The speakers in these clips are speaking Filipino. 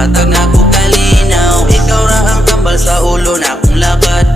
makahatag na ko kalinaw. Ikaw ra ang tambal sa ulo na akong labat.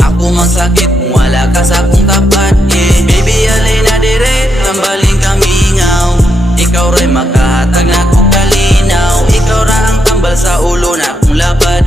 Ako magsakit kung wala ka sa akong tapat, yeah. Baby, alay na dire, tambaling kamingaw. Ikaw ra'y makahatag na ko kalinaw. Ikaw ra ang tambal sa ulo na akong labat.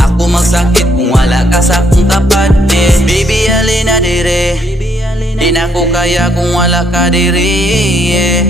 Ako magsakit kung wala ka sa akong tapat, yeah. Baby, alay na dire, di na ko kaya kung wala ka dire, yeah.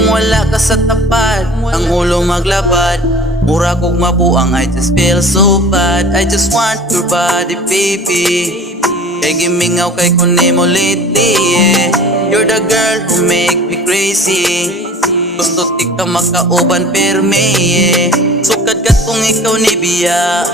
Kung wala ka sa tapat, ang ulo maglabad. Mura kong mabuang, I just feel so bad. I just want your body, baby. Kay gimingaw kay kunin mo lately, yeah. You're the girl who make me crazy. Gusto ti ka makauban perme, yeah. Sukad-kat kung ikaw ni Bia,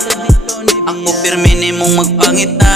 ako pirmi ni mong magpangita.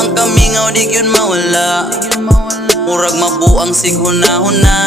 Ang kamingaw di yun mawala, murag mabuang sighuna-huna.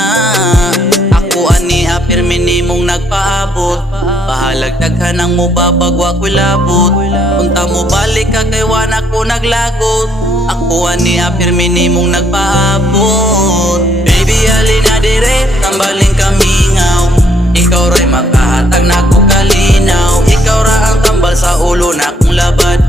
Ako ani pirmi ni mong nagpaabot. Bahalag daghan ang mubabagwa ko'y labot. Punta mo balik ka kay wana ko naglagot. Ako ani pirmi ni mong nagpaabot. Baby, alin na dire, tambaling kamingaw. Ikaw ra'y makahatag na ko kalinaw. Ikaw ra ang tambal sa ulo na akong labat.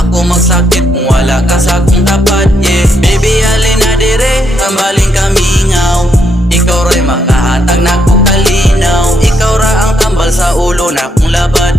Ako magsakit kung wala ka sa akong tapat, yeah. Baby, alin na dire, tambaling kamingaw. Ikaw ra'y makahatag na ko kalinaw. Ikaw ra ang tambal sa ulo na akong labat.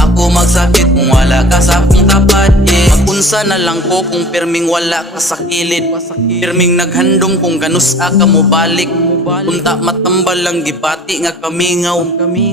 Ako magsakit kung wala ka sa akong tapat, yeah. Magunsa na lang ko kung pirming wala ka sa kilid. Pirming naghandom kung ganusa ka mo balik. Punta matambal lang gibati nga kamingaw.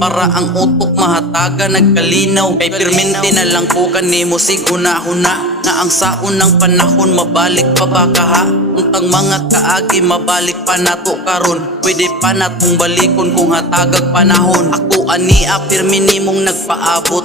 Para ang utok mahataga nagkalinaw. Kay pirminti na lang ko kanimo siguna-huna. Nga ang saon ng panahon mabalik pa ba kaha? Untang mga kaagi mabalik pa nato karon. Pwede pa natong balikon kung hatagag panahon. Ako ani pirmi nimong nagpaabot.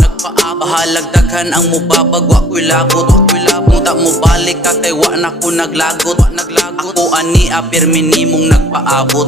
Bahalag daghan ang mubabag wa ko'y lagot. Punta mo balik ka kay wa na ko naglagot. Ako ani pirmi nimong nagpaabot.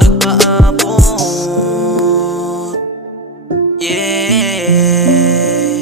Yeah.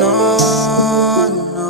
No, no.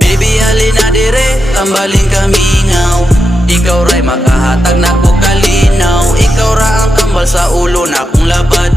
Baby, alin na dire, tambaling kamingaw. Ikaw ra'y makahatag na ko kalinaw. Ikaw ra ang tambal sa ulo na akong labat.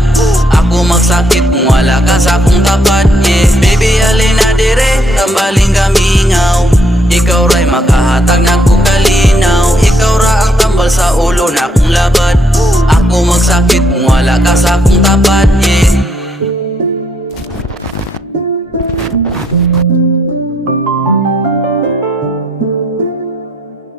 Ako magsakit kung wala ka sa akong tapat, yeah. Baby, alin na dire, tambaling kamingaw. Ikaw ra'y makahatag na ko kalinaw. Ikaw ra ang tambal sa ulo na akong labat. Ako magsakit kung wala ka sa akong tapat, yeah.